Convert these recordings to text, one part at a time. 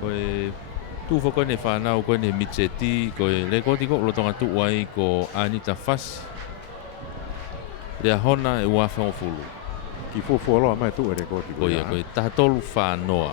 koe tufo koe ne whanau koe ne Micheti koe le koti ko lotonga tuai ko Anita Fass Rea hona e ua whangofulu Ki fuafualoa mai tu e rekoti koe koe tahatolu whanoa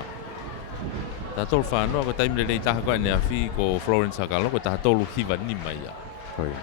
tahatolu whanoa koe taimile rei taha koe ne awhi ko Florence Sakalo koe tahatolu hiva ni mai ia Koe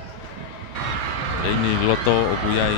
Reini loto o kuiai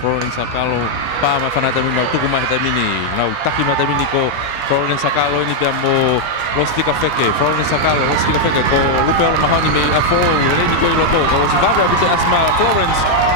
Florence Sakalo pa mai whanata mini nau tuku mai tamini nau taki mai tamini ko Florence Sakalo ini pia mo Rostika Feke Florence Sakalo Rostika Feke ko lupe ola mahani mei afo reini koe loto ko si vaga bite asma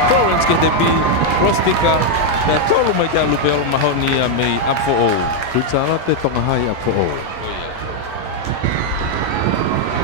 Florence ke te bi Rostika pia tolu mai kia lupe ola mahani mei afo o Kuitsala te tonga hai a po o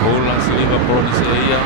Ola siliva Florence eia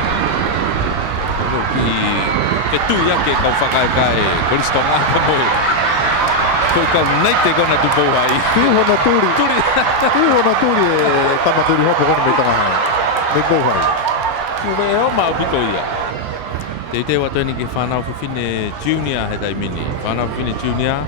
ke tu ia ke kau whakaekae koristonga ka moe koe kau nei te kona tu pou hai Tūhona tūri Tūhona tūri e tamaturi hopo kona mei tonga hai Mei pou hai Kume o mau pito ia Te watu eni ke whanau whiwhine junior he taimini Whanau whiwhine junior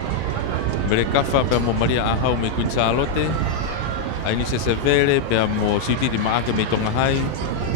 Mere kawha pia mo Maria Ahau me Queen Charlotte Aini se severe pia mo Siutiti Maake mei tonga hai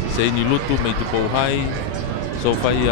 Se ini lutu mei tu pou hai So whai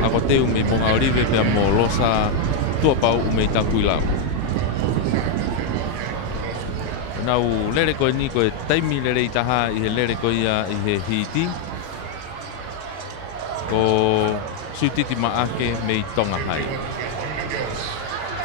ako teu me Ponga Orive pia mo losa tua pau mei taku i lau. Nau lere koe ni koe taimi lere i taha i he lere koe ia i he hiti. Ko Siutiti Maake mei tonga hai.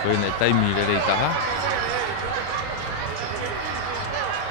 Koe nei taimi lere i taha.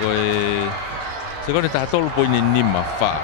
Koe se kone taha tolu poine nima wha.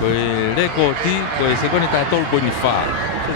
Koe reko ti, koe se kone taha tolu poine wha.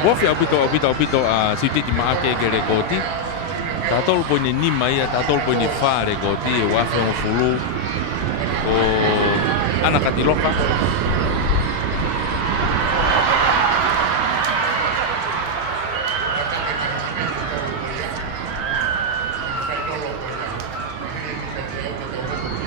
Wofi apito a Siutiti Maake ke reko ti. Taha tolu poine nima ia, taha tolu poine wha reko ti e wafe o fulu. O ana katiloka.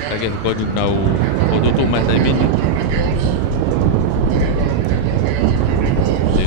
Kage ko ni nau o tutu mai taimini.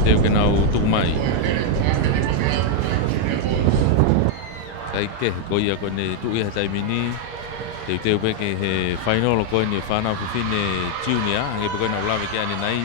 Teu ke nau tuku mai. Kai ke ko ia ko ne tu ia taimini. Teu pe ke he final ko ni whanau whiwhine junior ange pe ko nau lawe ke ane nai.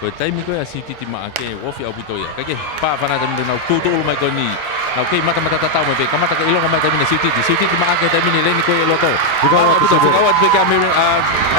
Ko taimi ko ia Siutiti Maake wofi au pito ia. Kage pa whanau taimini nau tutu mai ko ni. Nau kei mata tatau me pe kamata ke ilonga mai taimini Siutiti Maake taimini leni ko ia loto. Kawat pe ke amir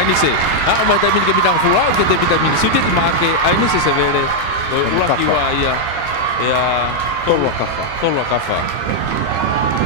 ainise. Mai taimini ke bidang fulau ke te bidang Siutiti Maake ainise severe. Koe ulaki wa ia ea tolua kafa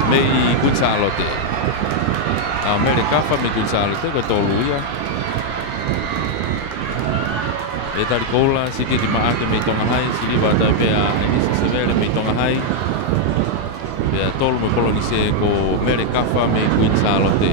mei Queen Charlotte mere kafa mei Queen Charlotte koe tolu ia e tari koula Siutiti Maake mei tonga hai siliva tai pea Ainise severe mei tonga hai pea tolu me polonise ko mere kafa mei Queen Charlotte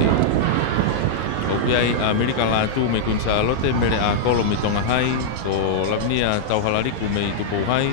Iai Amerika latu me Queen Charlotte mere a kolo me tonga hai ko lavnia tau halariku me tupu hai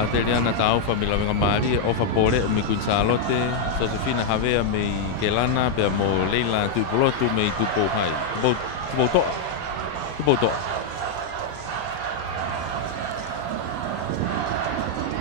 a te reana ta aufa me lawenga maari ofa pore me Queen Charlotte Josefina Havea me Kelana pe mo Leila tupulotu me tupu hai tupo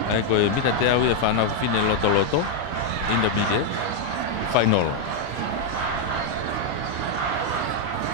ai ko mita te au e whanau fine loto intermediate final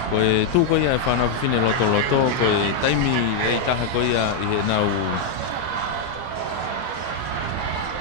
Koe tū koe ia e whanau whiwhine loto koe taimi rei taha koe ia i he nau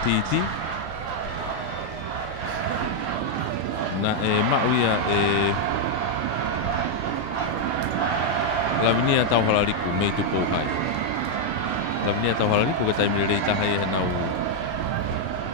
titi na e mau ia e lawinia tau halariku mei tu pouhai lawinia tau halariku koe taimi rei taha i he nau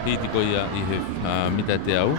titi koe ia i he mita te au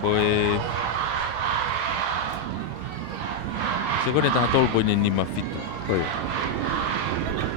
koe Se kone taha tolu poine nima fitu. Koe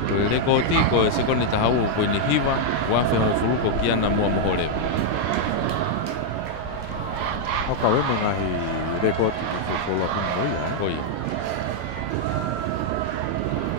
Koe reko ti koe se kone taha ua poine hiva wafe hon fuluko ki ana mua mohore. Haka wemo ngahi rekoti ki fola pimo ia Koe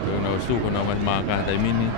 Koe nau suko nau mani maa taimini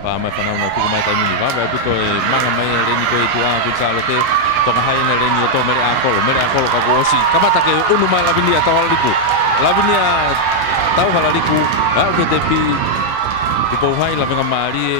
Pa mai whanau nau tuku mai taimini Wawe apito e manga mai e reni koe tu a Queen Charlotte Tonga hai na reni o to mere a kolo ka kuosi Kamata ke unu mai lawinia tau halariku Lawinia tau halariku Au ke te pi Te pouhai lawenga maari e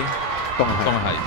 Tonga hai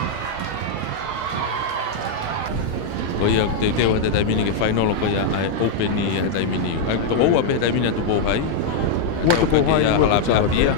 Ko ia te he taimini ke whainolo ko ia ai open ni he taimini. Ai to oua pe he taimini atu pohai. Ua tupo hai ia ua hala tupo pia.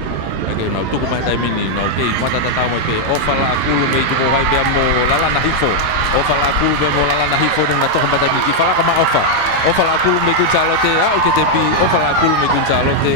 Ai ke nau tuku mai taimini nau ke mata tatau mai pe ofala akulu me tu pohai pe mo lala na hifo. Ofala akulu pe mo lala na hifo na toka mai taimini ki fala ka ma ofa. Ofala akulu me ku chalote au ke te pi ofala akulu me ku chalote.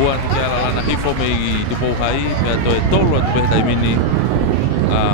Ua tu ke lala na hifo me tu pohai pe to e tolu atu pe he taimini.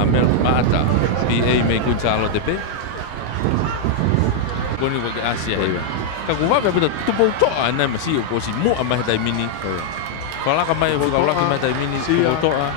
Mel mata PA me ku chalote pe. Koni ko ke Asia. Ka ku va pe tu po to ana masi ko si mo ama he taimini. Fala ka mai ko la ka mai taimini tu po to a.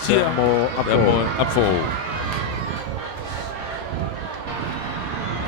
Sia mo apo.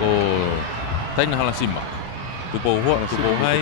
Ko taina hala sima. Tu po ho tu po hai.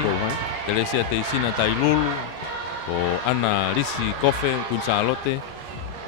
Telesia te sina tai lulu. Ko ana risi kofe kun chalote.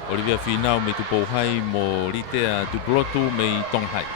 Olivia Finau me tu po hai mo litea tu plotu me tong hai.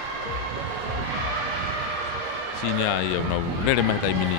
Sinia ia no lere mai taimini.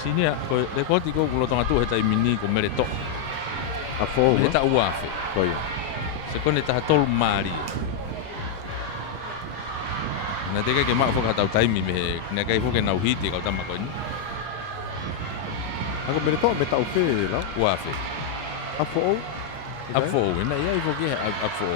Sinia ko le koti ko lo tonga tu he taimini ko mere to. A fo. Me ta uafe. Ko ia. Se kone ta tol mari. Na te ke ma fo ka tau taimi me na kai fo ke na uhiti ka tama ko ni. Ako mere to me ta ufe la. Uafe. A fo. A fo na ia fo ke a fo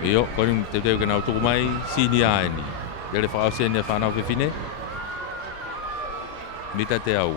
Io, kon te ke na tu mai sinia ni. Ele fa se ne fa na fe fine. Mita te au.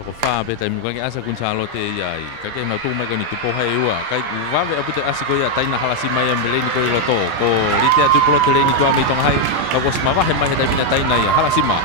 Ko fa be tai mi ke asa kun chalo te ai. Ka ke na tu mai ko ni tu po hai ua. Kai va ve apu te asi ko ia tai na hala si mai am le ni ko lo to. Ko rite atu pro te le ni tu mai tong hai. Ka ko sma va he mai tai na tai na ia hala si ma.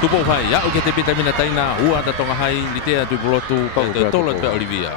Tu po hai ya o ke te pita mina tai na ua ta tong hai rite atu pro tu to lo te Olivia.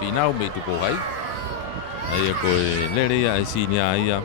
Finau me tu po hai. Ai ko lere ia e sinia ia.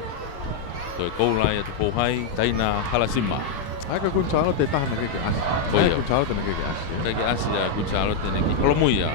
Ko koula ia tu po hai taina halasima. Ai ka kun chalo te taha na ke asi. Ai kun chalo te na ke asi. Ke asi ya kun chalo te ne ki. Kolomuia.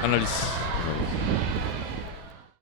Analis